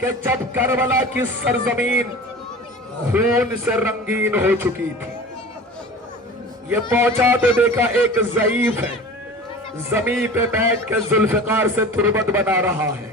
کہ جب کربلا کی سرزمین خون سے رنگین ہو چکی تھی، یہ پہنچا تو دیکھا ایک ضعیف ہے زمین پہ بیٹھ کے ذوالفقار سے تربت بنا رہا ہے۔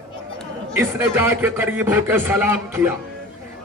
اس نے جا کے قریب ہو کے سلام کیا۔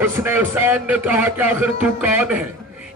اس نے حسین نے کہا کہ آخر تو کون ہے،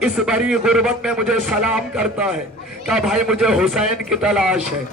اس بڑی غربت میں مجھے سلام کرتا ہے؟ کہا بھائی مجھے حسین کی تلاش ہے۔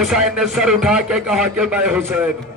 حسین نے سر اٹھا کے کہا کہ میں حسین ہوں۔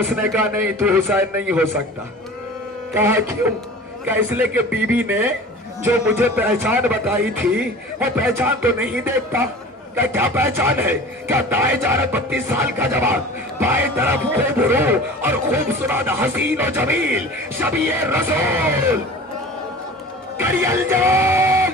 اس نے کہا نہیں تو حسین نہیں ہو سکتا۔ کہا کیوں؟ کہا اس لیے کہ بی بی نے جو مجھے پہچان بتائی تھی وہ پہچان تو نہیں دیکھتا۔ کہا کیا پہچان ہے؟ کہا دائیں جانب 32 سال کا جوان، بائیں طرف خوب رو اور خوبصورت حسین و جمیل شبیہ رسول کریل جان۔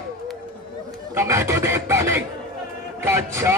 کہا میں تو دیکھتا نہیں۔ کہا اچھا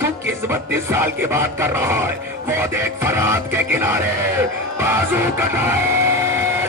تو کس 32 سال کی بات کر رہا ہے؟ وہ دیکھ فرات کے کنارے بازو کٹائے،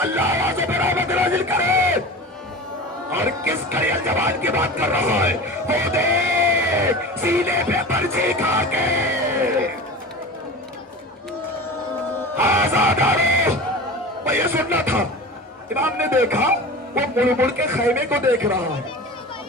اللہ آواز پر رحمت نازل کرے۔ اور کس کریل جوان کی بات کر رہا ہے؟ وہ دیکھ سینے پہ پرچی کھا کے آزادارو۔ میں یہ سننا تھا۔ امام نے دیکھا وہ مڑ مڑ کے خیمے کو دیکھ رہا ہے۔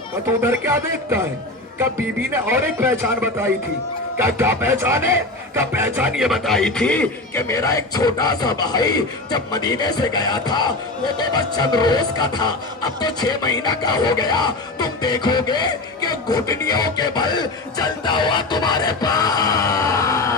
کہا تو ادھر کیا دیکھتا ہے؟ کہا بی بی نے اور ایک پہچان بتائی تھی۔ کہا کیا پہچان ہے؟ کہا پہچان یہ بتائی تھی کہ میرا ایک چھوٹا سا بھائی جب مدینے سے گیا تھا وہ تو بس چند روز کا تھا، اب تو 6 مہینہ کا ہو گیا، تم دیکھو گے کہ گھٹنیوں کے بل چلتا ہوا تمہارے پاس۔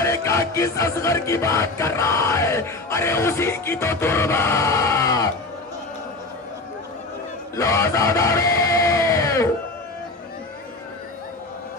ارے کہا کس اصغر کی بات کر رہا ہے؟ ارے اسی کی تو تربت۔ لو آزادارو،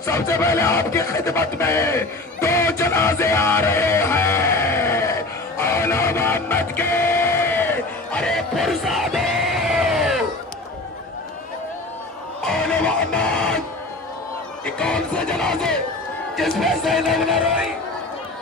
سب سے پہلے آپ کی خدمت میں 2 جنازے آ رہے ہیں اولا محمد کے۔ ارے پرزادو اولا محمد، یہ کون سے جنازے؟ جس میں زینب نہ روئی،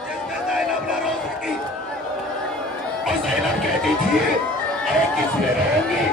جس میں زینب نہ رو سکی اور زینب کہتی تھی ارے کس میں رہوں گی؟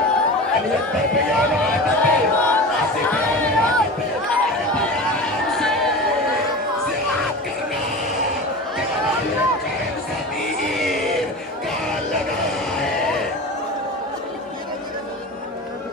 علی اکبر پہ یا اولا محمد پہ، آصف پہ اولا محمد پہ،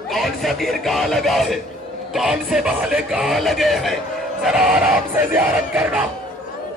کون سے تیر کہاں لگا ہے، کون سے بہالے کہاں لگے ہیں، ذرا آرام سے زیارت کرنا،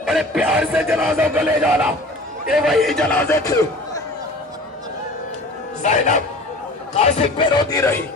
بڑے پیار سے جنازوں کو لے جانا۔ یہ وہی جنازے تھے۔ زینب قاسم پہ روتی رہی،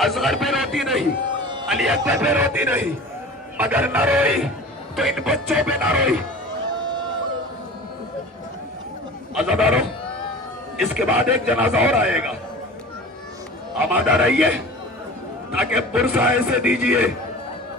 اصغر پہ روتی رہی، علی اکبر پہ روتی رہی، مگر نہ روئی تو ان بچوں پہ نہ روئی۔ عزادارو، اس کے بعد ایک جنازہ اور آئے گا، آمادہ رہیے تاکہ پرسہ ایسے دیجئے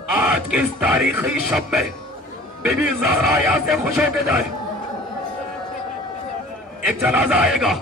آج کی اس تاریخی شب میں بی بی زہرا یہاں سے خوش ہو کے جائے۔ ایک جنازہ آئے گا،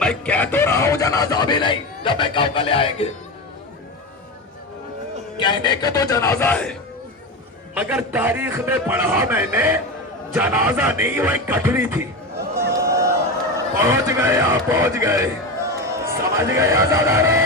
میں کہہ تو رہا ہوں جنازہ بھی نہیں، جب میں کہوں گا لے آئیں گے، کہنے کا تو جنازہ ہے مگر تاریخ میں پڑھا میں نے جنازہ نہیں، وہ ایک گٹھڑی تھی۔ پہنچ گئے، آپ پہنچ گئے، سمجھ گئے آزادارو؟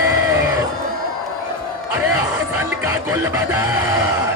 ارے حسن کا گل بدن،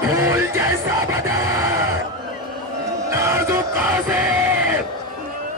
پھول جیسا بدن، نازک قاسم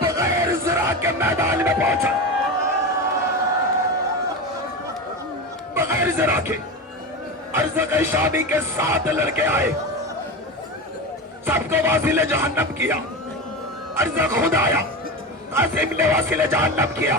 بغیر زرا کے میدان میں پہنچا، بغیر زرا کے۔ ارزق شامی کے 7 لڑکے آئے، سب کو واصل جہنم کیا۔ ارزق خود آیا، قاسم نے واصل جہنم کیا،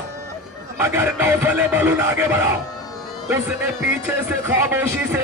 مگر نوفل ملون آگے بڑھا۔ اس نے پیچھے سے خاموشی سے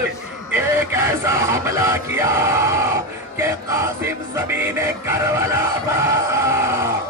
ایک ایسا حملہ کیا کہ قاسم زمین کربلا پر۔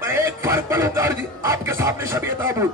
میں ایک فرق بولوں گا آپ کے سامنے شبیہ تابوت،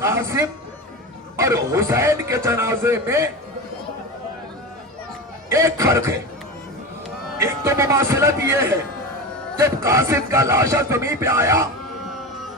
قاسم اور حسین کے جنازے میں ایک فرق ہے۔ ایک تو مماثلت یہ ہے جب قاسم کا لاشا زمین پہ آیا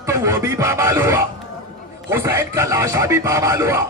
تو وہ بھی پامال ہوا، حسین کا لاشا بھی پامال ہوا،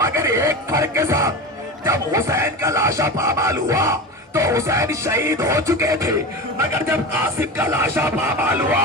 مگر ایک فرق کے ساتھ، جب حسین کا لاشا پامال ہوا تو حسین شہید ہو چکے تھے، مگر جب قاسم کا لاشا پامال ہوا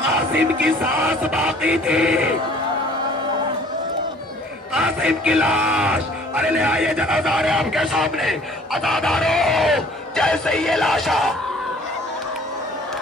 قاسم کی سانس باقی تھی۔ قاسم کی لاش ارے لے آئیے جنازہ آ رہے آپ کے سامنے عزادارو جیسے یہ لاشا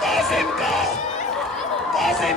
قاسم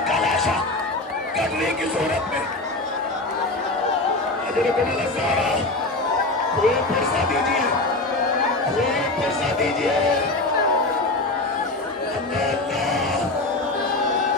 کا لاشا کٹنے کی صورت میں حضرت الزہرا خوب فرصہ دیجیے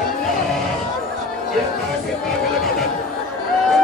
اللہ یہ قاسم باغل بدن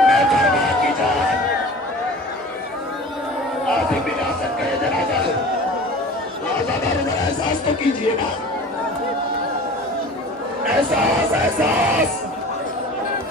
میں فرما کی جان قاسم بن حسن کا یہ جنازہ ہے عزادارو ذرا احساس تو کیجیے نا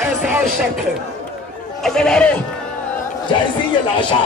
احساس شرط ہے عزادارو جیسی یہ لاشا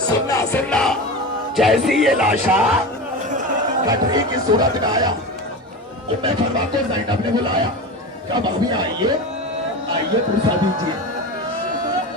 سننا جیسی یہ لاشا کٹری کی صورت میں آیا ام فرما کو زینب نے بلایا کہا بھابھی آئیے پرسا دیجیے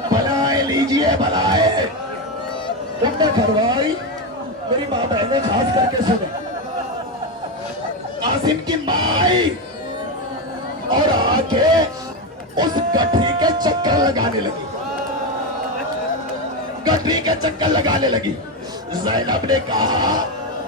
بلائے لیجیے ام فرمائی میری ماں بہنیں خاص کر کے سنے قاسم کی ماں آئی اور آ کے اس گٹھی کے چکر لگانے لگی زینب نے کہا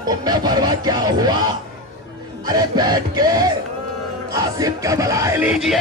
ام فرما کیا ہوا ارے بیٹھ کے قاسم کا بلائے لیجئے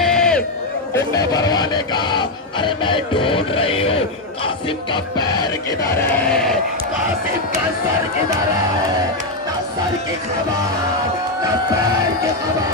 ام فرما نے کہا ارے میں ڈھونڈ رہی ہوں قاسم کا پیر کدھر ہے قاسم کا سر کدھر ہے نہ سر کی خبر نہ پیر کی خبر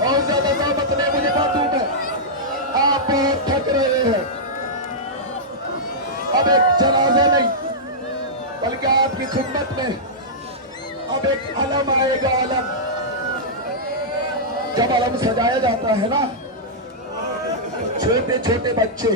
بہت زیادہ زحمت نہیں مجھے باتوں میں آپ بہت تھک رہے ہیں اب ایک جنازہ نہیں بلکہ آپ کی خدمت میں اب ایک علم آئے گا جب علم سجایا جاتا ہے نا چھوٹے چھوٹے بچے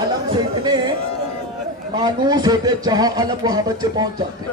علم سے اتنے مانوس ہوتے جہاں علم وہاں بچے پہنچ جاتے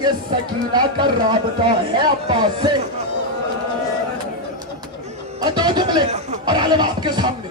یہ سکینہ کا رابطہ ہے عباس سے اور دو جملے اور علم آپ کے سامنے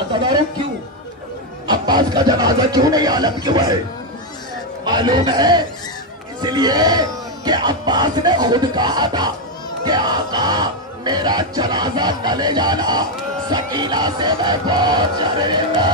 عزادارو کیوں عباس کا جنازہ کیوں نہیں عالم کیوں ہے معلوم ہے اس لیے کہ عباس نے خود کہا تھا کہ آقا میرا جنازہ نہ لے جانا سکینہ سے میں پہنچ جائے گا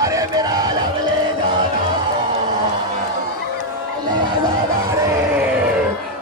ارے میرا علم لے جانا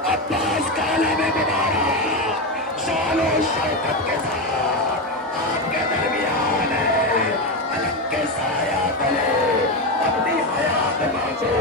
عباس کا علم مبارک شان و شوکت کے ساتھ آپ کے درمیان ہے علم کے سایہ تلے اپنی حیات بانٹو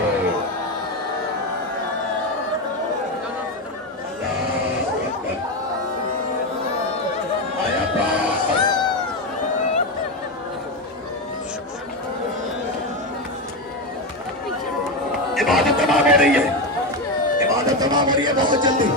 عبادت تمام ہو رہی ہے بہت جلدی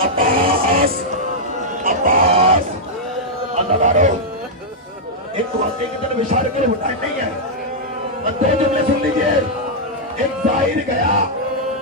عباس عزادارو ایک واقعے کی طرف اشارے کرے ٹائم نہیں ہے بس دو جملے سن لیجئے ایک ظاہر گیا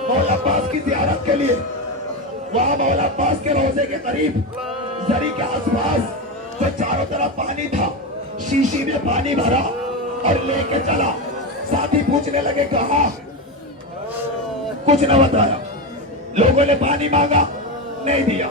مولا عباس کی زیارت کے لیے وہاں مولا عباس کے روضے کے قریب زری کے آس پاس جو چاروں طرف پانی تھا شیشی میں پانی بھرا اور لے کے چلا ساتھی پوچھنے لگے کہا کچھ نہ بتایا لوگوں نے پانی مانگا نہیں دیا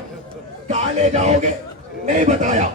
کہاں لے جاؤ گے نہیں بتایا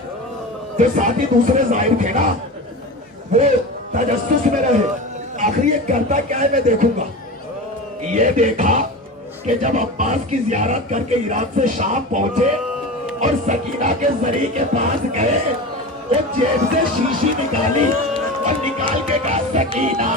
جو ساتھی دوسرے ظاہر تھے نا وہ تجسس میں رہے آخری یہ کرتا کیا ہے میں دیکھوں گا یہ دیکھا کہ جب عباس کی زیارت کر کے عراق سے شام پہنچے اور سکینہ کے زری کے پاس گئے وہ جیب سے شیشی نکالی اور نکال کے کہا سکینہ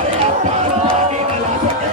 ارے عباس پانی نہ لا سکے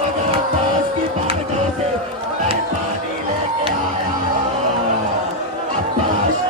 اگر عباس کی بارگاہ سے میں پانی لے کے آیا عباس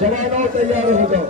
جوانوں تیار ہو جاؤ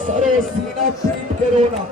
سرو سینہ پیٹ کے رونا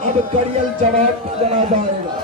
اب کڑیل جوان کا جنازہ آئے گا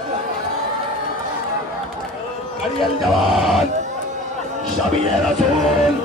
کڑیل جوان شبیہ رسول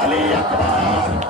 علی اکبر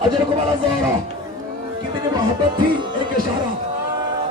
اجرکم الزہرا کتنی محبت تھی ایک اشارہ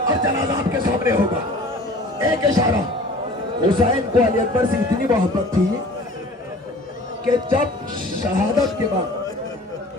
اور جنازہ آپ کے سامنے ہوگا ایک اشارہ حسین کو علی اکبر سے اتنی محبت تھی کہ جب شہادت کے بعد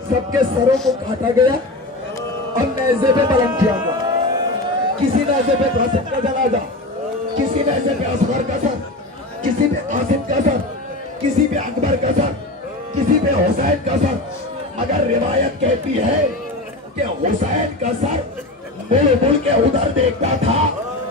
سب کے سروں کو کاٹا گیا اور نیزے پہ بلند کیا گیا، کسی نیزے پہ قاسم کا جنازہ، کسی نیزے پہ اصغر کا سر، کسی پہ قاسم کا سر، کسی پہ اکبر کا سر، کسی پہ حسین کا سر، مگر روایت کہتی ہے کہ حسین کا سر مڑ مڑ کے ادھر دیکھتا تھا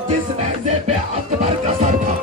جس نیزے پہ اکبر کا سر تھا۔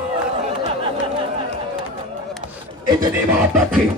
اتنی محبت تھی،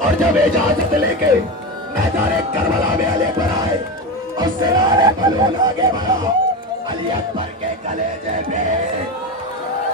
اور جب اجازت لے کے میدان کربلا میں علی اکبر آئے اور سرارے ملعون آگے بڑھا، علی اکبر کے کلیجے پہ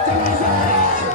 جنازہ آیا،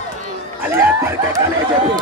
علی اکبر کے کلیجے پہ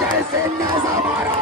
جیسے نیزہ مارا،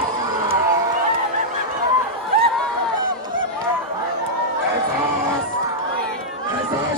احساس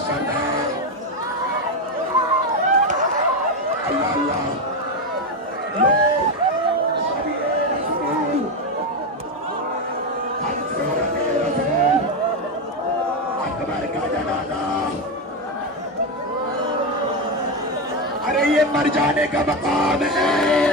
شردار، اللہ اللہ، اکبر کا جنازہ، ارے یہ مر جانے کا مقام ہے۔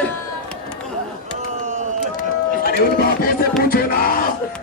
ارے ان باپوں سے پوچھو نا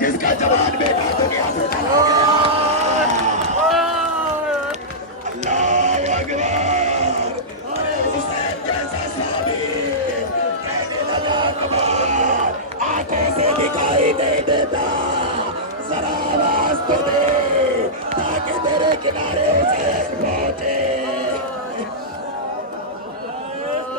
جس کا جوان بیٹا دنیا سے چلا گیا۔ اللہ اکبر، ارے حسین جیسا ثابت کہنے لگا اکبر، آنکھوں سے دکھائی نہیں دیتا، ذرا آواز تو دے تاکہ تیرے کنارے حسین پہنچے۔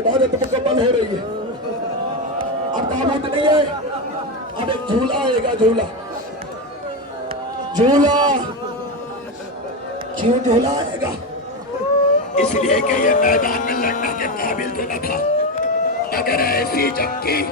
عبادت مکمل ہو رہی ہے، اب تابوت نہیں ہے، اب ایک جھولا آئے گا، جھولا کیوں جھولا آئے گا؟ اس لیے کہ یہ میدان میں لڑنے کے قابل تو نہ تھا، مگر ایسی جنگ کی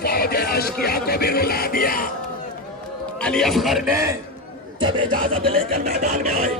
فوج اشقیاء کو بھی رلا دیا۔ علی اصغر نے جب اجازت لے کر میدان میں آئے،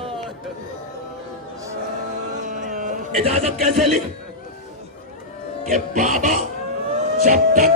اجازت کیسے لی کہ بابا جب تک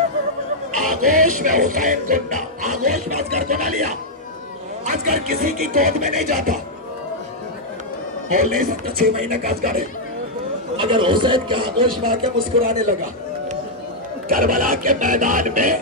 آغوش میں حسین کو نہ، آغوش میں اصغر کو نہ لیا، اصغر کسی کی گود میں نہیں جاتا، بول نہیں سکتا 6 مہینے کا اصغر ہے، اگر حسین کے آغوش میں آ کے مسکرانے لگا۔ کربلا کے میدان میں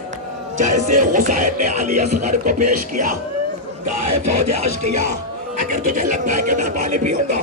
جیسے حسین نے علی اصغر کو پیش کیا، گائے فوج اشقیاء، اگر تجھے لگتا ہے کہ میں پانی پیوں گا،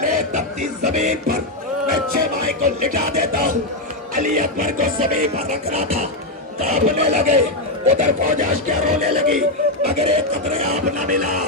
لے تپتی زمین پر میں 6 ماہ کو لٹا دیتا ہوں۔ علی اکبر کو زمین پر رکھ رہا تھا، کانپنے لگے، ادھر فوج اشقیاء رونے لگی، مگر ایک قطرہ آب نہ ملا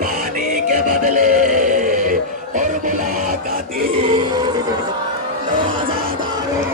پانی کے بدلے، اور ملاقاتی آزاداروں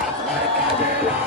اکبر کا جھولا۔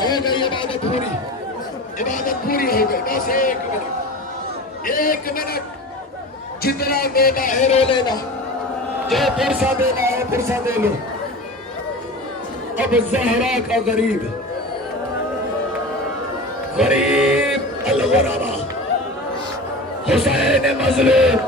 ہو گئی عبادت پوری ہو گئی، بس ایک منٹ جتنا دینا ہے رو لینا، جو پرسہ دینا ہے پرسہ دے لو۔ اب زہرا کا غریب الغربا، حسین مظلوم،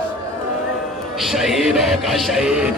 شہیدوں کا شہید،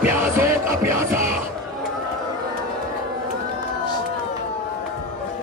پیاسوں کا پیاسا،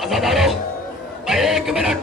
عزادارو ایک منٹ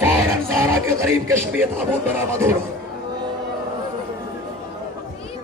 فوراً زہرا کے غریب کے شبیہ تابوت برآمد ہو رہا۔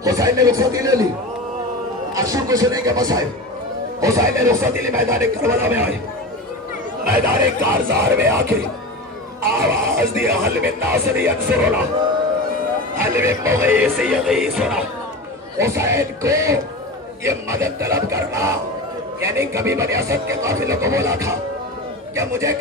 حسین نے رخصتی لے لی، اشوک کو سنیں گے مسائب، حسین نے رخصتی لی، میدان کربلا میں آئے، میدان کارزار میں آ کے آواز دی، حل من ناصر ینصرنا، حل من مغیث یغیثنا۔ حسین کو یہ مدد طلب کرنا، یعنی کبھی بنی اسد کے قافلوں کو بولا تھا کہ مجھے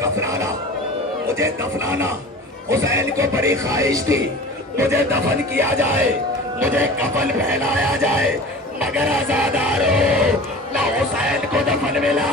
دفنانا، حسین کو بڑی خواہش تھی مجھے دفن کیا جائے، مجھے کفن پہنایا جائے، مگر عزادارو نہ حسین کو دفن ملا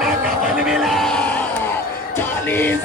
نہ کفن ملا۔ 40